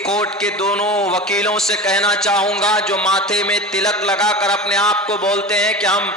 Court के दोनों वकीलों से कहना चाहूंगा जो माथे में तिलक लगाकर अपने आप को बोलते हैं कि हम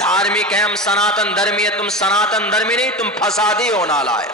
धार्मिक हैं, हम सनातन धर्मी है। तुम सनातन धर्मी नहीं, तुम फसादी हो नालायक।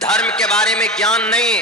धर्म के बारे में ज्ञान नहीं।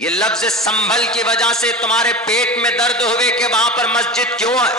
ये लफ्ज संभल की वजह से तुम्हारे पेट में दर्द हुए कि वहां पर मस्जिद क्यों है।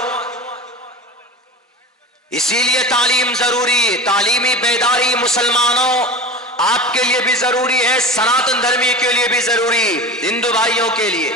इसीलिए तालीम जरूरी है। तालीमी बेदारी मुसलमानों आपके लिए भी जरूरी है, सनातन धर्मी के लिए भी जरूरी, हिंदू भाइयों के लिए।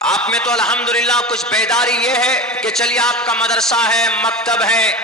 आप में तो अल्हम्दुलिल्लाह कुछ बेदारी ये है कि चलिए आपका मदरसा है, मकतब है,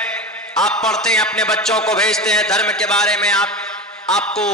आप पढ़ते हैं, अपने बच्चों को भेजते हैं, धर्म के बारे में आपको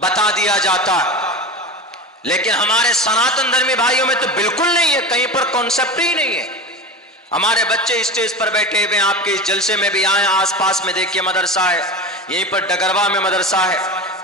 बता दिया जाता है। लेकिन हमारे सनातन धर्मी भाइयों में तो बिल्कुल नहीं है, कहीं पर कॉन्सेप्ट ही नहीं है। हमारे बच्चे स्टेज पर बैठे हुए, आपके इस जलसे में भी आए, आसपास में देखिए मदरसा है, यहीं पर डगरवा में मदरसा है,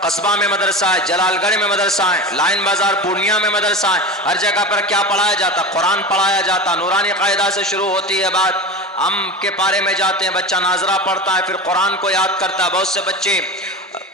कस्बा में मदरसा है, जलालगढ़ में मदरसा है, लाइन बाजार पूर्णिया में मदरसा है। हर जगह पर क्या पढ़ाया जाता? कुरान पढ़ाया जाता। नूरानी कायदा से शुरू होती है बात, अम के पारे में जाते हैं, बच्चा नाजरा पढ़ता है, फिर कुरान को याद करता है। बहुत से बच्चे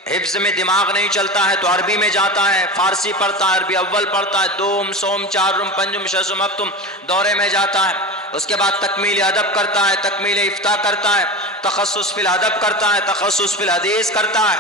हिफ्ज में दिमाग नहीं चलता है तो अरबी में जाता है, फारसी पढ़ता है, अरबी अव्वल पढ़ता है, दोम सोम चारुम पंजुम शसुम अक्तुम दौरे में जाता है। उसके बाद तकमील अदब करता है, तकमील इफ्ता करता है, तखस्सुस फिल अदब करता है, तखस्सुस फिल हदीस करता है,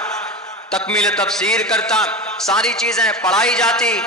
तकमील तफसीर करता है। सारी चीजें पढ़ाई जाती।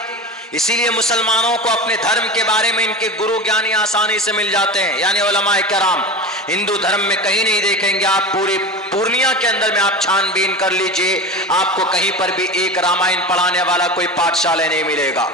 इसीलिए मुसलमानों को अपने धर्म के बारे में इनके गुरु ज्ञानी आसानी से मिल जाते हैं, यानी उलमाए किराम। हिंदू धर्म में कहीं नहीं देखेंगे आप, पूरी पूर्णिया के अंदर में आप छानबीन कर लीजिए, आपको कहीं पर भी एक रामायण पढ़ाने वाला कोई पाठशाला नहीं मिलेगा,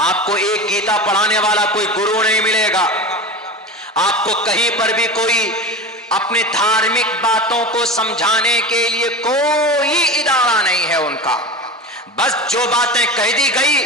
आपको एक गीता पढ़ाने वाला कोई गुरु नहीं मिलेगा, आपको कहीं पर भी कोई अपने धार्मिक बातों को समझाने के लिए कोई इदारा नहीं है उनका। बस जो बातें कह दी गई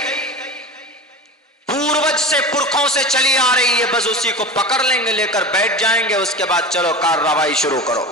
पूर्वज से पुरखों से चली आ रही है, बस उसी को पकड़ लेंगे, लेकर बैठ जाएंगे, उसके बाद चलो कार्रवाई शुरू करो।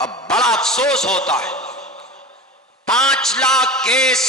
अब बड़ा अफसोस होता है, 5 लाख केस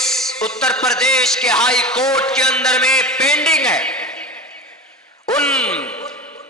उत्तर प्रदेश के हाई कोर्ट के अंदर में पेंडिंग है। उन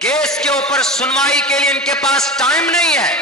केस के ऊपर सुनवाई के लिए इनके पास टाइम नहीं है।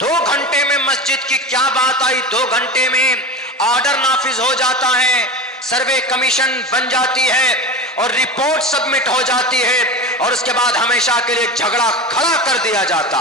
2 घंटे में मस्जिद की क्या बात आई, 2 घंटे में ऑर्डर नाफिज हो जाता है, सर्वे कमीशन बन जाती है और रिपोर्ट सबमिट हो जाती है, और उसके बाद हमेशा के लिए झगड़ा खड़ा कर दिया जाता।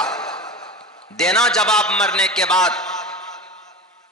देना जवाब मरने के बाद।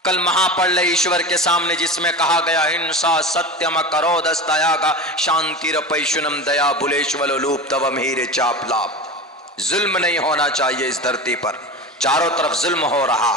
कल महापढ़ ईश्वर के सामने जिसमें कहा गया, हिंसा सत्यम करो दस्तयागा शांतिर पैशुनम दया बुलेश्वल लूप तवम हीरे चापलाप। जुल्म नहीं होना चाहिए इस धरती पर, चारों तरफ जुल्म हो रहा।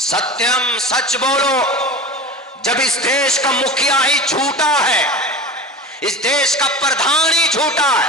सत्यम सच बोलो। जब इस देश का मुखिया ही झूठा है, इस देश का प्रधान ही झूठा है,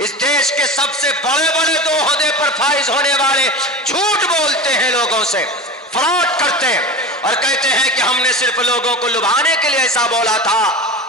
इस देश के सबसे बड़े बड़े 2 ओहदे पर फाइज होने वाले झूठ बोलते हैं, लोगों से फ्रॉड करते हैं और कहते हैं कि हमने सिर्फ लोगों को लुभाने के लिए ऐसा बोला था।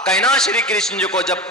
कहना श्री कृष्ण जी को जब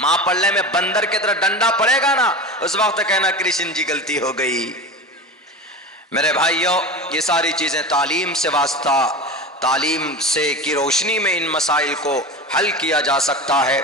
महापल्ले में बंदर की तरह डंडा पड़ेगा ना, उस वक्त कहना कृष्ण जी गलती हो गई। मेरे भाइयों, ये सारी चीजें तालीम से वास्ता, तालीम से की रोशनी में इन मसाइल को हल किया जा सकता है।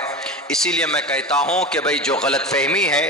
इसीलिए मैं कहता हूं कि भाई जो गलत फहमी है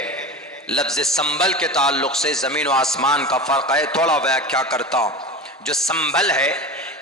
लफ्ज संभल के ताल्लुक से, जमीन व आसमान का फर्क है, थोड़ा व्याख्या करता हूं। जो संभल है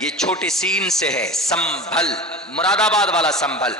ये छोटी सीन से है, संभल मुरादाबाद वाला संभल।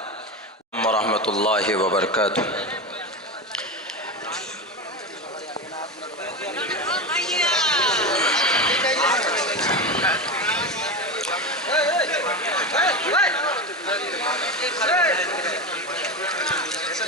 रहमतुल्लाहि व बरकातुहू।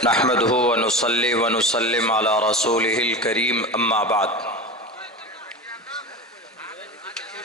नहमदुहु व नुसल्ली व नुसल्लिम अला रसूलिहिल करीम, अम्मा बाद।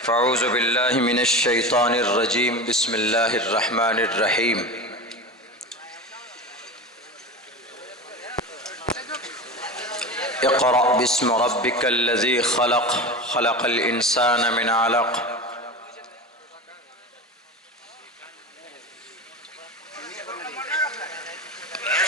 फ़अऊज़ु बिल्लाहि मिनश शैतानिर रजीम, बिस्मिल्लाहिर रहमानिर रहीम। इक़रा बिस्मि रब्बिकल्लज़ी खलक़, खलक़ल इंसान मिन अलक़।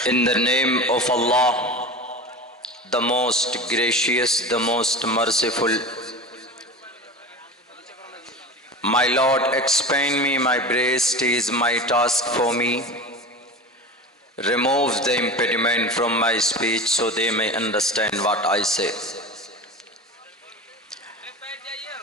In the name of Allah, the most gracious, the most merciful. My Lord, expand me, my breast is my task for me. Remove the impediment from my speech so they may understand what I say.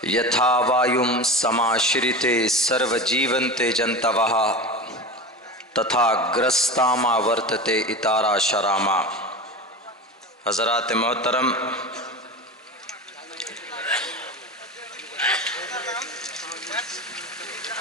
यथा वायुम समाश्रिते सर्वजीवन्ते जन्तवः तथा ग्रस्तामा वर्तते इतारा शरामा। हज़रात मोहतरम,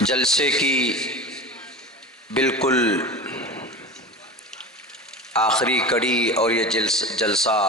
जलसे की बिल्कुल आखिरी कड़ी और ये जलसा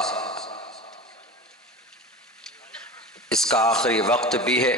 इसका आखिरी वक्त भी है।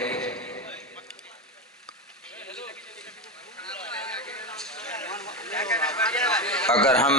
अगर हम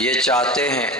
ये चाहते हैं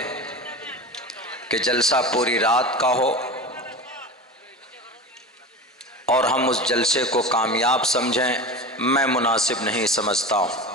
कि जलसा पूरी रात का हो और हम उस जलसे को कामयाब समझें, मैं मुनासिब नहीं समझता हूँ।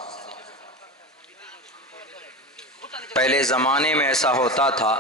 पहले ज़माने में ऐसा होता था,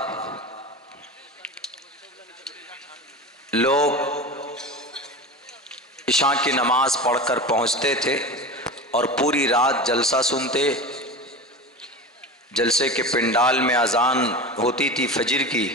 लोग इशा की नमाज पढ़कर पहुँचते थे और पूरी रात जलसा सुनते। जलसे के पिंडाल में अजान होती थी फजर की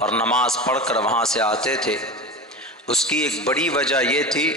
और नमाज पढ़कर वहाँ से आते थे। उसकी एक बड़ी वजह ये थी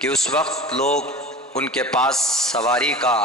कि उस वक्त लोग उनके पास सवारी का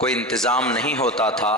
कोई इंतज़ाम नहीं होता था,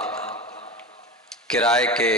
किराए के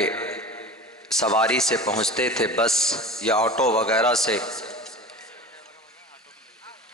सवारी से पहुँचते थे, बस या ऑटो वगैरह से।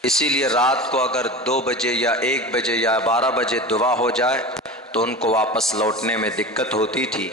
इसीलिए रात को अगर 2 बजे या 1 बजे या 12 बजे दुआ हो जाए तो उनको वापस लौटने में दिक्कत होती थी।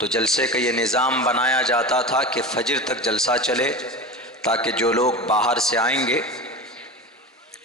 तो जलसे का ये निज़ाम बनाया जाता था कि फजर तक जलसा चले, ताकि जो लोग बाहर से आएंगे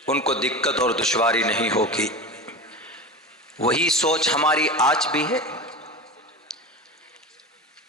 उनको दिक्कत और दुश्वारी नहीं होगी। वही सोच हमारी आज भी है।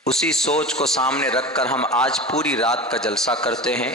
उसी सोच को सामने रखकर हम आज पूरी रात का जलसा करते हैं।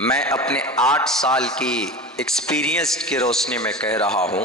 मैं अपने 8 साल की एक्सपीरियंस की रोशनी में कह रहा हूँ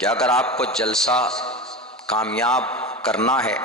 कि अगर आपको जलसा कामयाब करना है,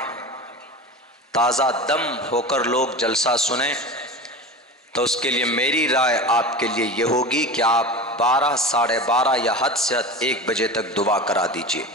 ताज़ा दम होकर लोग जलसा सुने, तो उसके लिए मेरी राय आपके लिए ये होगी कि आप 12, साढ़े 12 या हद से हद 1 बजे तक दुआ करा दीजिए।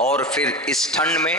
और फिर इस ठंड में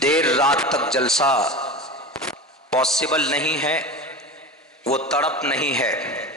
देर रात तक जलसा पॉसिबल नहीं है, वो तड़प नहीं है।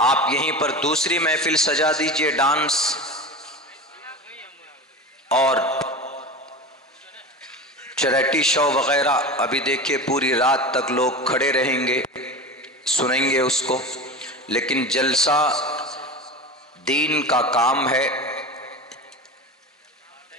आप यहीं पर दूसरी महफिल सजा दीजिए, डांस और चैरिटी शो वगैरह। अभी देखिए पूरी रात तक लोग खड़े रहेंगे, सुनेंगे उसको। लेकिन जलसा दीन का काम है,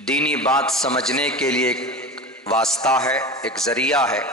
दीनी बात समझने के लिए एक वास्ता है, एक जरिया है।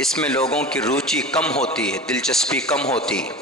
इसमें लोगों की रुचि कम होती है, दिलचस्पी कम होती है।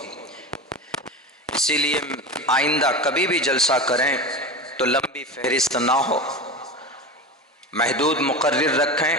इसीलिए आइंदा कभी भी जलसा करें तो लंबी फहरिस्त ना हो, महदूद मुकर्रर रखें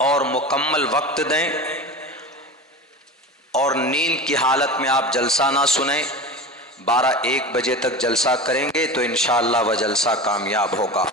और मुकम्मल वक्त दें। और नींद की हालत में आप जलसा ना सुने। 12-1 बजे तक जलसा करेंगे तो इंशाअल्लाह वह जलसा कामयाब होगा।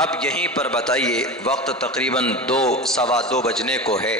अब यहीं पर बताइए, वक्त तकरीबन 2, सवा 2 बजने को है।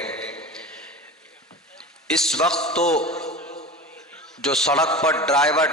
इस वक्त तो जो सड़क पर ड्राइवर,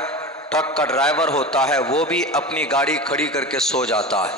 ट्रक का ड्राइवर होता है, वो भी अपनी गाड़ी खड़ी करके सो जाता है,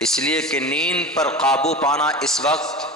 इसलिए कि नींद पर काबू पाना इस वक्त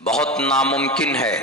बहुत नामुमकिन है।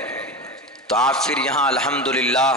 तो आप फिर यहाँ अल्हम्दुलिल्लाह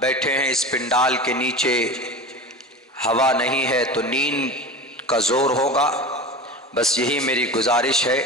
बैठे हैं इस पिंडाल के नीचे, हवा नहीं है तो नींद का जोर होगा। बस यही मेरी गुजारिश है।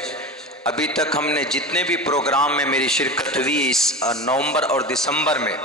अभी तक हमने जितने भी प्रोग्राम में मेरी शिरकत हुई इस नवंबर और दिसंबर में,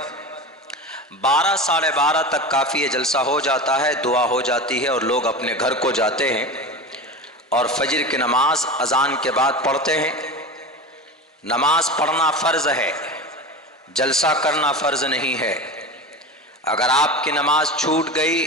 12, साढ़े 12 तक काफ़ी जलसा हो जाता है, दुआ हो जाती है और लोग अपने घर को जाते हैं और फजर की नमाज अजान के बाद पढ़ते हैं। नमाज पढ़ना फ़र्ज़ है, जलसा करना फ़र्ज़ नहीं है। अगर आपकी नमाज छूट गई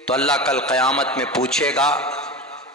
तो अल्लाह कल क़यामत में पूछेगा।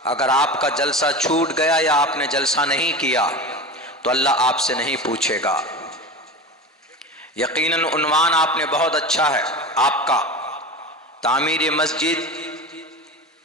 अगर आपका जलसा छूट गया या आपने जलसा नहीं किया तो अल्लाह आपसे नहीं पूछेगा। यकीनन उन्वान आपने बहुत अच्छा है, आपका तामीर मस्जिद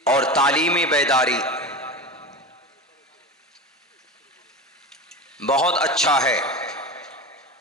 और तालीमी बेदारी बहुत अच्छा है,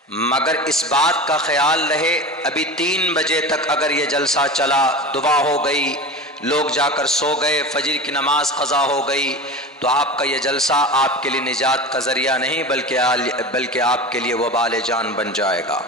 मगर इस बात का ख्याल रहे अभी 3 बजे तक अगर ये जलसा चला, दुआ हो गई, लोग जाकर सो गए, फजर की नमाज क़ज़ा हो गई, तो आपका ये जलसा आपके लिए निजात का जरिया नहीं बल्कि आपके लिए वबाल जान बन जाएगा।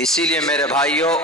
इसीलिए मेरे भाइयों,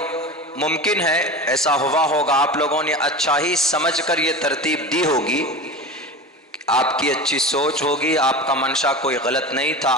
मुमकिन है ऐसा हुआ होगा आप लोगों ने अच्छा ही समझकर ये तरतीब दी होगी, आपकी अच्छी सोच होगी, आपका मंशा कोई गलत नहीं था,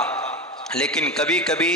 लेकिन कभी कभी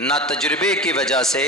ना तजुर्बे की वजह से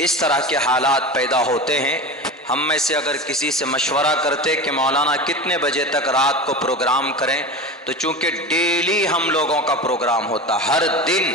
इस तरह के हालात पैदा होते हैं। हम में से अगर किसी से मशवरा करते कि मौलाना कितने बजे तक रात को प्रोग्राम करें, तो चूंकि डेली हम लोगों का प्रोग्राम होता, हर दिन,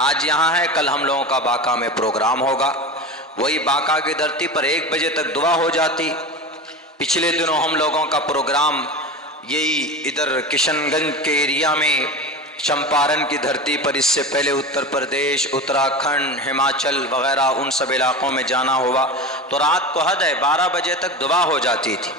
आज यहाँ है कल हम लोगों का बांका में प्रोग्राम होगा, वही बांका की धरती पर 1 बजे तक दुआ हो जाती। पिछले दिनों हम लोगों का प्रोग्राम यही इधर किशनगंज के एरिया में, चंपारण की धरती पर, इससे पहले उत्तर प्रदेश, उत्तराखंड, हिमाचल वगैरह उन सब इलाकों में जाना हुआ, तो रात को हद है 12 बजे तक दुआ हो जाती थी।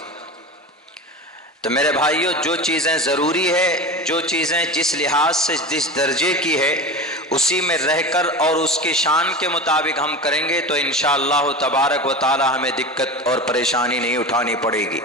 तो मेरे भाइयों, जो चीज़ें ज़रूरी है, जो चीज़ें जिस लिहाज से जिस दर्जे की है, उसी में रहकर और उसकी शान के मुताबिक हम करेंगे तो इंशाअल्लाह तबारक व तआला हमें दिक्कत और परेशानी नहीं उठानी पड़ेगी।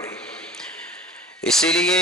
इसीलिए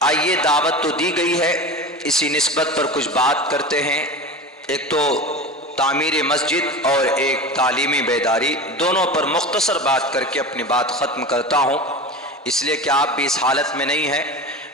आइए, दावत तो दी गई है, इसी निस्बत पर कुछ बात करते हैं। एक तो तामीर मस्जिद और एक तालीमी बेदारी, दोनों पर मुख्तसर बात करके अपनी बात ख़त्म करता हूँ, इसलिए कि आप भी इस हालत में नहीं हैं।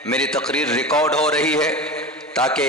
मेरी तकरीर रिकॉर्ड हो रही है ताकि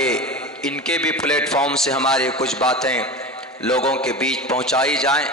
इनके भी प्लेटफॉर्म से हमारी कुछ बातें लोगों के बीच पहुँचाई जाएँ।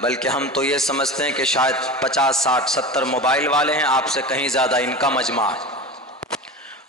बल्कि हम तो ये समझते हैं कि शायद 50, 60, 70 मोबाइल वाले हैं, आपसे कहीं ज़्यादा इनका मजमा है।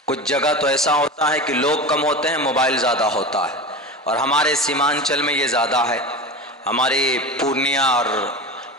कुछ जगह तो ऐसा होता है कि लोग कम होते हैं, मोबाइल ज़्यादा होता है, और हमारे सीमांचल में ये ज़्यादा है। हमारे पूर्णिया और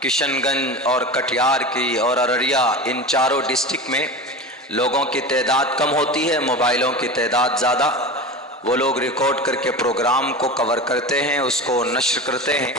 किशनगंज और कटिहार की और अररिया, इन चारों डिस्ट्रिक्ट में लोगों की तादाद कम होती है, मोबाइलों की तादाद ज़्यादा। वो लोग रिकॉर्ड करके प्रोग्राम को कवर करते हैं, उसको नश्र करते हैं।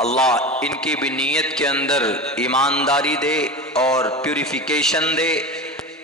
अल्लाह इनकी भी नीयत के अंदर ईमानदारी दे और प्यूरिफिकेशन दे,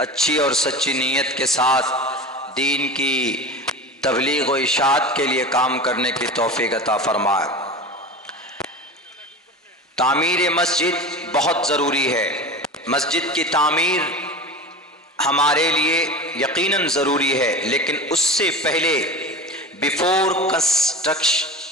अच्छी और सच्ची नीयत के साथ दीन की तबलीग व इशाअत के लिए काम करने की तौफीक अता फरमाए। तामीर मस्जिद बहुत ज़रूरी है। मस्जिद की तामीर हमारे लिए यकीनन ज़रूरी है, लेकिन उससे पहले, बिफोर कंस्ट्रक्शन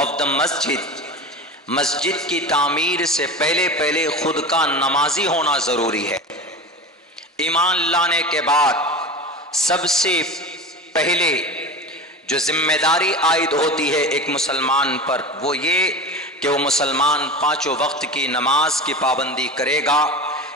ऑफ द मस्जिद, मस्जिद की तामीर से पहले खुद का नमाजी होना ज़रूरी है। ईमान लाने के बाद सबसे पहले जो जिम्मेदारी आयद होती है एक मुसलमान पर, वो ये कि वो मुसलमान 5 वक्त की नमाज की पाबंदी करेगा।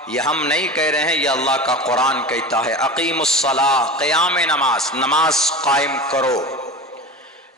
ये हम नहीं कह रहे हैं, ये अल्लाह का कुरान कहता है, अकीमुस्सलाह, क़याम नमाज, नमाज कायम करो।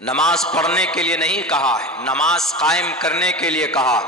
नमाज पढ़ने के लिए नहीं कहा है, नमाज कायम करने के लिए कहा।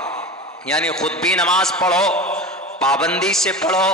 यानी खुद भी नमाज पढ़ो, पाबंदी से पढ़ो,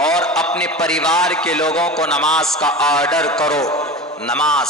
और अपने परिवार के लोगों को नमाज का ऑर्डर करो, नमाज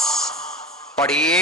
पढ़िए,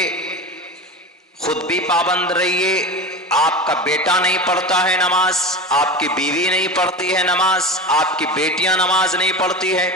खुद भी पाबंद रहिए। आपका बेटा नहीं पढ़ता है नमाज, आपकी बीवी नहीं पढ़ती है नमाज, आपकी बेटियां नमाज नहीं पढ़ती है,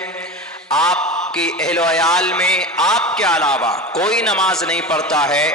आपकी अहल वयाल में आपके अलावा कोई नमाज नहीं पढ़ता है,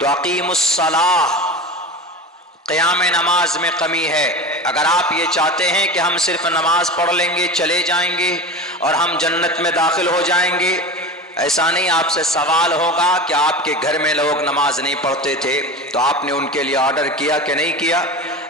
तो अकीमुस्सलाह, क़याम नमाज में कमी है। अगर आप ये चाहते हैं कि हम सिर्फ नमाज पढ़ लेंगे, चले जाएंगे और हम जन्नत में दाखिल हो जाएंगे, ऐसा नहीं। आपसे सवाल होगा कि आपके घर में लोग नमाज नहीं पढ़ते थे, तो आपने उनके लिए ऑर्डर किया कि नहीं किया?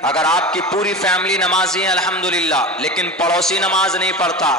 अगर आपकी पूरी फैमिली नमाजी है अल्हम्दुलिल्लाह, लेकिन पड़ोसी नमाज नहीं पढ़ता,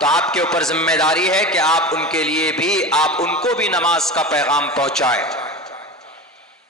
तो आपके ऊपर जिम्मेदारी है कि आप उनके लिए भी, आप उनको भी नमाज का पैगाम पहुंचाए।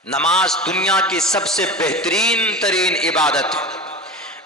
नमाज दुनिया की सबसे बेहतरीन तरीन इबादत है।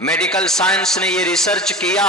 मेडिकल साइंस ने यह रिसर्च किया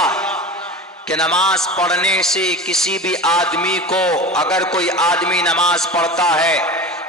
कि नमाज पढ़ने से किसी भी आदमी को, अगर कोई आदमी नमाज पढ़ता है,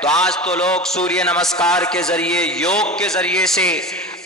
तो आज तो लोग सूर्य नमस्कार के जरिए, योग के जरिए से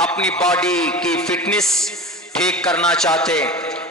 अपनी बॉडी की फिटनेस ठीक करना चाहते,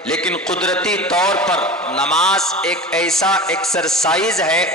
लेकिन कुदरती तौर पर नमाज एक ऐसा एक्सरसाइज है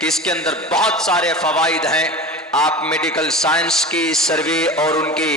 कि इसके अंदर बहुत सारे फवाइद हैं। आप मेडिकल साइंस की सर्वे और उनकी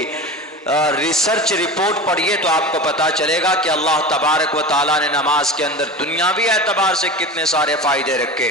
रिसर्च रिपोर्ट पढ़िए तो आपको पता चलेगा कि अल्लाह तबारक व ताला ने नमाज के अंदर दुनियावी एतबार से कितने सारे फायदे रखे।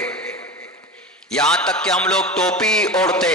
यहां तक कि हम लोग टोपी ओढ़ते,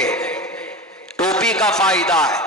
टोपी का फायदा है।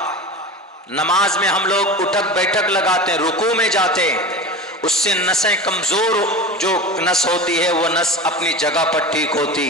नमाज में हम लोग उठक बैठक लगाते हैं, रुकू में जाते हैं, उससे नसें कमजोर जो नस होती है वो नस अपनी जगह पर ठीक होती।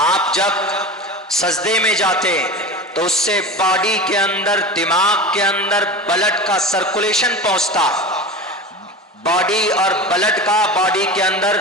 आप जब सजदे में जाते तो उससे बॉडी के अंदर, दिमाग के अंदर ब्लड का सर्कुलेशन पहुंचता। बॉडी और ब्लड का, बॉडी के अंदर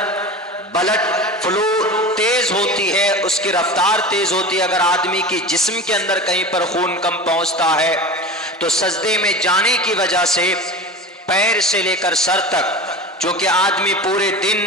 ब्लड फ्लो तेज होती है, उसकी रफ्तार तेज होती है। अगर आदमी की जिस्म के अंदर कहीं पर खून कम पहुंचता है तो सजदे में जाने की वजह से पैर से लेकर सर तक, जो कि आदमी पूरे दिन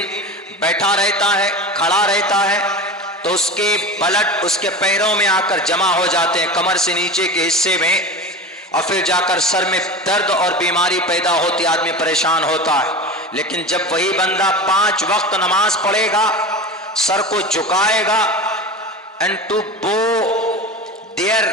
बैठा रहता है, खड़ा रहता है, तो उसके ब्लड उसके पैरों में आकर जमा हो जाते हैं, कमर से नीचे के हिस्से में, और फिर जाकर सर में दर्द और बीमारी पैदा होती, आदमी परेशान होता है। लेकिन जब वही बंदा 5 वक्त नमाज पढ़ेगा, सर को झुकाएगा, एंड टू बो देयर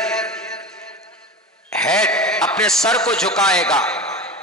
हेड, अपने सर को झुकाएगा,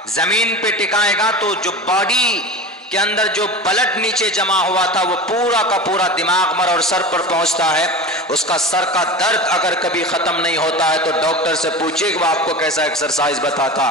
जमीन पे टिकाएगा, तो जो बॉडी के अंदर जो ब्लड नीचे जमा हुआ था वो पूरा का पूरा दिमाग मर और सर पर पहुंचता है। उसका सर का दर्द अगर कभी खत्म नहीं होता है तो डॉक्टर से पूछिए कि वो आपको कैसा एक्सरसाइज बताता।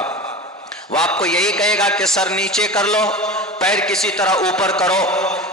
वो आपको यही कहेगा कि सर नीचे कर लो, पैर किसी तरह ऊपर करो,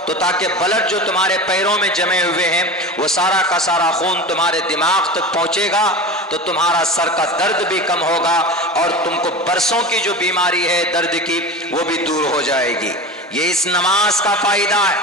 तो ताकि ब्लड जो तुम्हारे पैरों में जमे हुए हैं वो सारा का सारा खून तुम्हारे दिमाग तक पहुंचेगा, तो तुम्हारा सर का दर्द भी कम होगा और तुमको बरसों की जो बीमारी है दर्द की वो भी दूर हो जाएगी। ये इस नमाज का फायदा है।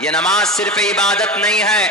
ये नमाज सिर्फ इबादत नहीं है,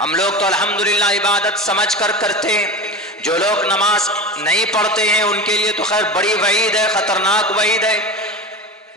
हम लोग तो अल्हम्दुलिल्लाह इबादत समझ कर करते हैं। जो लोग नमाज नहीं पढ़ते हैं उनके लिए तो खैर बड़ी वईद है, खतरनाक वईद है।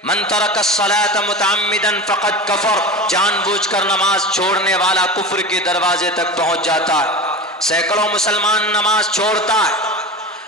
मन तरक सलात मुतअम्मिदन फक़द कफर, जानबूझकर नमाज छोड़ने वाला कुफ्र के दरवाजे तक पहुंच जाता है। सैकड़ों मुसलमान नमाज छोड़ता है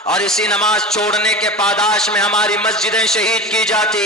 और इसी नमाज छोड़ने के पादाश में हमारी मस्जिदें शहीद की जाती।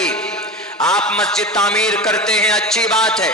आप मस्जिद तामीर करते हैं, अच्छी बात है,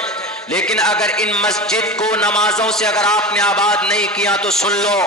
लेकिन अगर इन मस्जिद को नमाजों से अगर आपने आबाद नहीं किया तो सुन लो,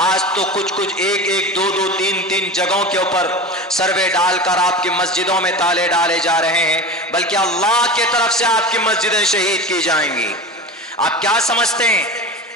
आज तो कुछ कुछ एक एक दो दो तीन तीन जगहों के ऊपर सर्वे डालकर आपकी मस्जिदों में ताले डाले जा रहे हैं, बल्कि अल्लाह की तरफ से आपकी मस्जिदें शहीद की जाएंगी। आप क्या समझते हैं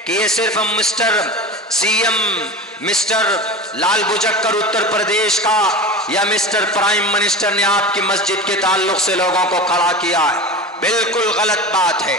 कि ये सिर्फ मिस्टर सीएम, मिस्टर लाल बुजक्कर उत्तर प्रदेश का या मिस्टर प्राइम मिनिस्टर ने आपकी मस्जिद के ताल्लुक से लोगों को खड़ा किया है? बिल्कुल गलत बात है।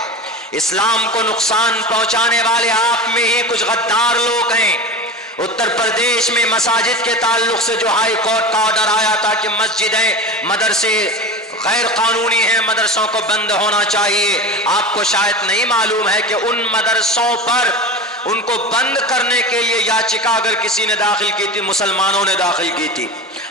इस्लाम को नुकसान पहुंचाने वाले आप में ही कुछ गद्दार लोग हैं। उत्तर प्रदेश में मसाजिद के ताल्लुक से जो हाई कोर्ट का ऑर्डर आया था कि मस्जिदें, मदरसे गैर कानूनी हैं, मदरसों को बंद होना चाहिए, आपको शायद नहीं मालूम है कि उन मदरसों पर उनको बंद करने के लिए याचिका अगर किसी ने दाखिल की थी, मुसलमानों ने दाखिल की थी।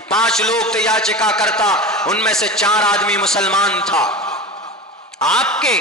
5 लोग थे याचिका करता, उनमें से 4 आदमी मुसलमान था। आपके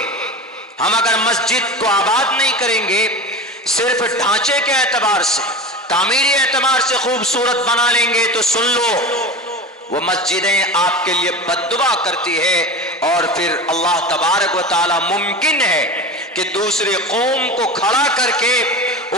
हम अगर मस्जिद को आबाद नहीं करेंगे, सिर्फ ढांचे के एतबार से, तामीरी एतबार से खूबसूरत बना लेंगे, तो सुन लो वो मस्जिदें आपके लिए बद्दुआ करती है और फिर अल्लाह तबारक व तआला मुमकिन है कि दूसरी कौम को खड़ा करके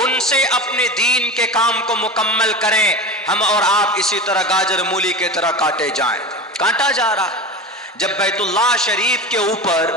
उनसे अपने दीन के काम को मुकम्मल करें। हम और आप इसी तरह गाजर मूली की तरह काटे जाएं, काटा जा रहा। जब बैतुल्लाह शरीफ के ऊपर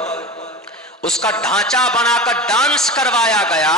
उसका ढांचा बनाकर डांस करवाया गया,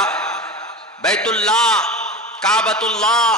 बैतुल्लाह, काबतुल्लाह,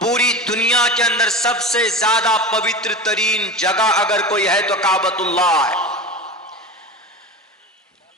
पूरी दुनिया के अंदर सबसे ज्यादा पवित्र तरीन जगह अगर कोई है तो काबतुल्लाह है।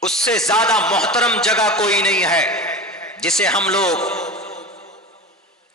उससे ज्यादा मोहतरम जगह कोई नहीं है, जिसे हम लोग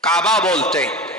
काबा बोलते हैं।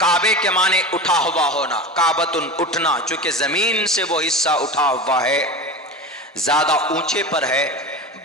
काबे के माने उठा हुआ होना, काबतुन उठना, चूंकि जमीन से वो हिस्सा उठा हुआ है, ज्यादा ऊंचे पर है,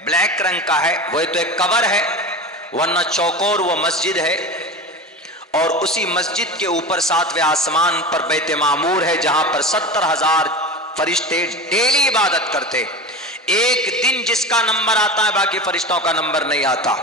ब्लैक रंग का है, वह तो एक कवर है, वरना चौकोर वो मस्जिद है। और उसी मस्जिद के ऊपर 7वें आसमान पर बैत मामूर है, जहां पर 70,000 फरिश्ते डेली इबादत करते। एक दिन जिसका नंबर आता है बाकी फरिश्तों का नंबर नहीं आता।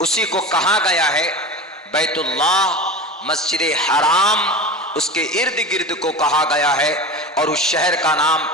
उसी को कहा गया है बैतुल्लाह, मस्जिद हराम, उसके इर्द गिर्द को कहा गया है, और उस शहर का नाम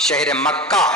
शहर मक्का।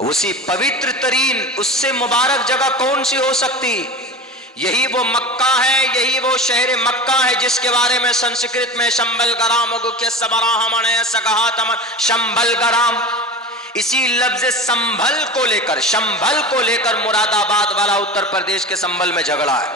उसी पवित्र तरीन, उससे मुबारक जगह कौन सी हो सकती? यही वो मक्का है, यही वो शहर मक्का है जिसके बारे में संस्कृत में शंबल गराम शंबल गराम, इसी लफ्ज संभल को लेकर, शंभल को लेकर मुरादाबाद वाला उत्तर प्रदेश के संभल में झगड़ा है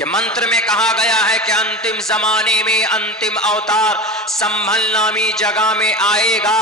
कि मंत्र में कहा गया है कि अंतिम जमाने में अंतिम अवतार संभल नामी जगह में आएगा।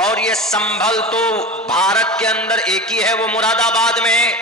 और ये संभल तो भारत के अंदर एक ही है, वो मुरादाबाद में है।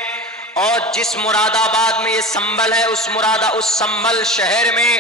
और जिस मुरादाबाद में ये संभल है, उस संभल शहर में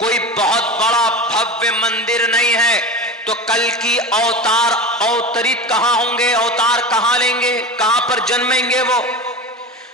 कोई बहुत बड़ा भव्य मंदिर नहीं है। तो कल की अवतार अवतरित कहां होंगे, अवतार कहां लेंगे, कहां पर जन्मेंगे वो?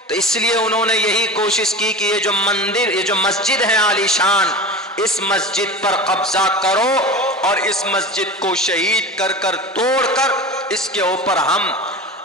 तो इसलिए उन्होंने यही कोशिश की कि ये जो मंदिर, ये जो मस्जिद है आलीशान, इस मस्जिद पर कब्जा करो और इस मस्जिद को शहीद कर कर तोड़कर इसके ऊपर हम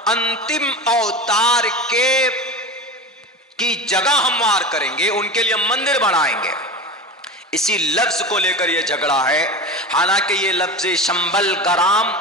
अंतिम अवतार की जगह हम वार करेंगे, उनके लिए मंदिर बनाएंगे। इसी लफ्ज को लेकर यह झगड़ा है। हालांकि ये लफ्ज शंबल गराम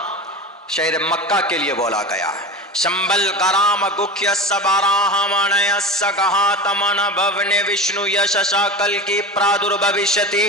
शहर मक्का के लिए बोला गया है। शंबल गराम गुख्य सबाराहमणय सगहा तमन भवने विष्णु यशशा कल की प्रादुर्भविष्यति।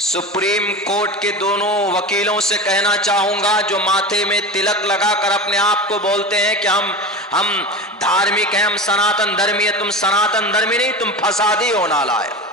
सुप्रीम कोर्ट के दोनों वकीलों से कहना चाहूंगा जो माथे में तिलक लगाकर अपने आप को बोलते हैं कि हम धार्मिक हैं, हम सनातन धर्मी है। तुम सनातन धर्मी नहीं, तुम फसादी हो नालायक।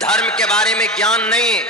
धर्म के बारे में ज्ञान नहीं।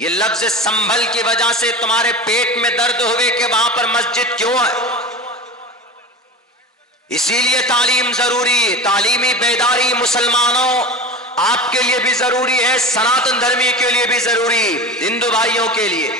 ये लफ्ज संभल की वजह से तुम्हारे पेट में दर्द हुए कि वहां पर मस्जिद क्यों है। इसीलिए तालीम जरूरी है, तालीमी बेदारी मुसलमानों आपके लिए भी जरूरी है, सनातन धर्मी के लिए भी जरूरी, हिंदू भाइयों के लिए।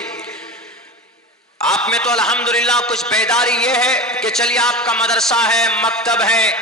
आप में तो अल्हम्दुलिल्लाह कुछ बेदारी ये है कि चलिए आपका मदरसा है, मकतब है,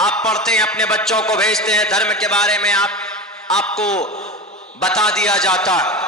आप पढ़ते हैं, अपने बच्चों को भेजते हैं, धर्म के बारे में आपको बता दिया जाता है।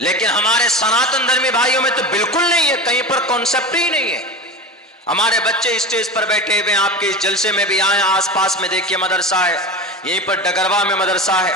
लेकिन हमारे सनातन धर्मी भाइयों में तो बिल्कुल नहीं है, कहीं पर कॉन्सेप्ट ही नहीं है। हमारे बच्चे स्टेज पर बैठे हुए, आपके इस जलसे में भी आए, आसपास में देखिए मदरसा है, यहीं पर डगरवा में मदरसा है,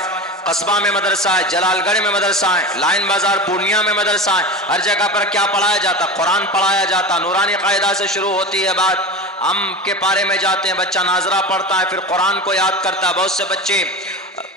कस्बा में मदरसा है, जलालगढ़ में मदरसा है, लाइन बाजार पूर्णिया में मदरसा है। हर जगह पर क्या पढ़ाया जाता? कुरान पढ़ाया जाता। नूरानी कायदा से शुरू होती है बात, हम के पारे में जाते हैं, बच्चा नाजरा पढ़ता है, फिर कुरान को याद करता है। बहुत से बच्चे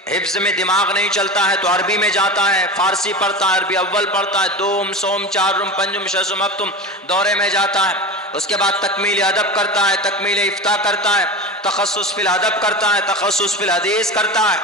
हिफ्ज में दिमाग नहीं चलता है तो अरबी में जाता है, फारसी पढ़ता है, अरबी अव्वल पढ़ता है, दोम सोम चारुम पंजुम शसुम अब्तुम दौरे में जाता है। उसके बाद तकमील अदब करता है, तकमील इफ्ता करता है, तखस्सुस फिल अदब करता है, तखस्सुस फिल हदीस करता है,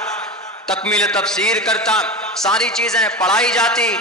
तकमील तफसीर करता है। सारी चीजें पढ़ाई जाती।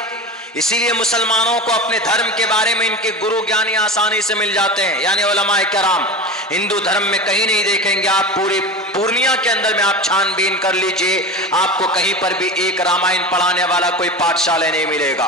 इसीलिए मुसलमानों को अपने धर्म के बारे में इनके गुरु ज्ञानी आसानी से मिल जाते हैं, यानी उलमाए किराम। हिंदू धर्म में कहीं नहीं देखेंगे आप, पूरी पूर्णिया के अंदर में आप छानबीन कर लीजिए, आपको कहीं पर भी एक रामायण पढ़ाने वाला कोई पाठशाला नहीं मिलेगा,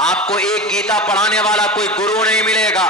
आपको एक गीता पढ़ाने वाला कोई गुरु नहीं मिलेगा,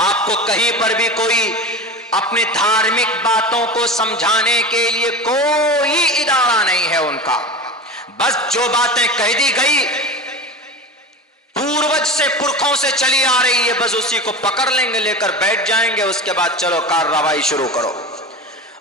आपको कहीं पर भी कोई अपने धार्मिक बातों को समझाने के लिए कोई इदारा नहीं है उनका। बस जो बातें कह दी गई पूर्वज से पुरखों से चली आ रही है, बस उसी को पकड़ लेंगे, लेकर बैठ जाएंगे, उसके बाद चलो कार्रवाई शुरू करो।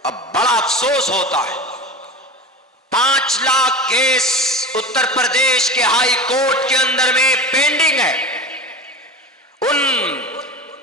अब बड़ा अफसोस होता है, 5 लाख केस उत्तर प्रदेश के हाई कोर्ट के अंदर में पेंडिंग है। उन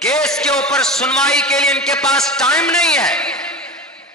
केस के ऊपर सुनवाई के लिए इनके पास टाइम नहीं है।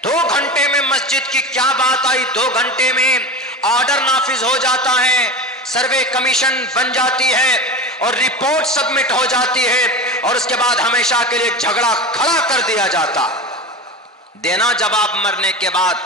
2 घंटे में मस्जिद की क्या बात आई, 2 घंटे में ऑर्डर नाफिज हो जाता है, सर्वे कमीशन बन जाती है और रिपोर्ट सबमिट हो जाती है, और उसके बाद हमेशा के लिए झगड़ा खड़ा कर दिया जाता। देना जवाब मरने के बाद।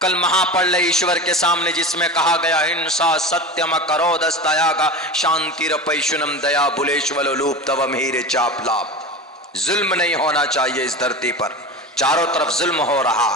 कल महापढ़ ईश्वर के सामने जिसमें कहा गया हिंसा सत्यम करो दस्तयागा शांति रपैशुनम दया बुलेश्वलोलूप तवम हीरे चापलाप। जुल्म नहीं होना चाहिए इस धरती पर, चारों तरफ जुल्म हो रहा।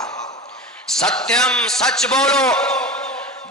सत्यम सच बोलो।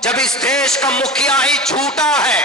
जब इस देश का मुखिया ही झूठा है,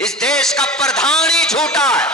इस देश का प्रधान ही झूठा है,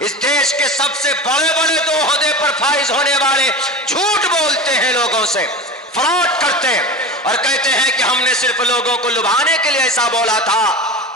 इस देश के सबसे बड़े बड़े 2 ओहदे पर फाइज होने वाले झूठ बोलते हैं, लोगों से फ्रॉड करते हैं और कहते हैं कि हमने सिर्फ लोगों को लुभाने के लिए ऐसा बोला था।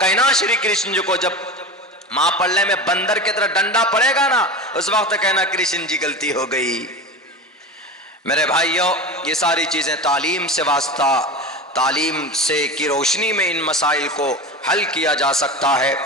कहना श्री कृष्ण जी को जब महापल्ले में बंदर की तरह डंडा पड़ेगा ना, उस वक्त कहना कृष्ण जी गलती हो गई। मेरे भाइयों, ये सारी चीजें तालीम से वास्ता, तालीम से की रोशनी में इन मसाइल को हल किया जा सकता है।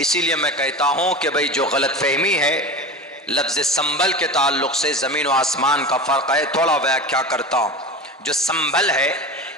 इसीलिए मैं कहता हूं कि भाई जो गलत फहमी है लफ्ज संभल के ताल्लुक से, जमीन व आसमान का फर्क है, थोड़ा व्याख्या करता हूं। जो संभल है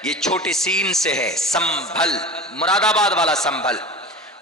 ये छोटी सीन से है, संभल मुरादाबाद वाला संभल।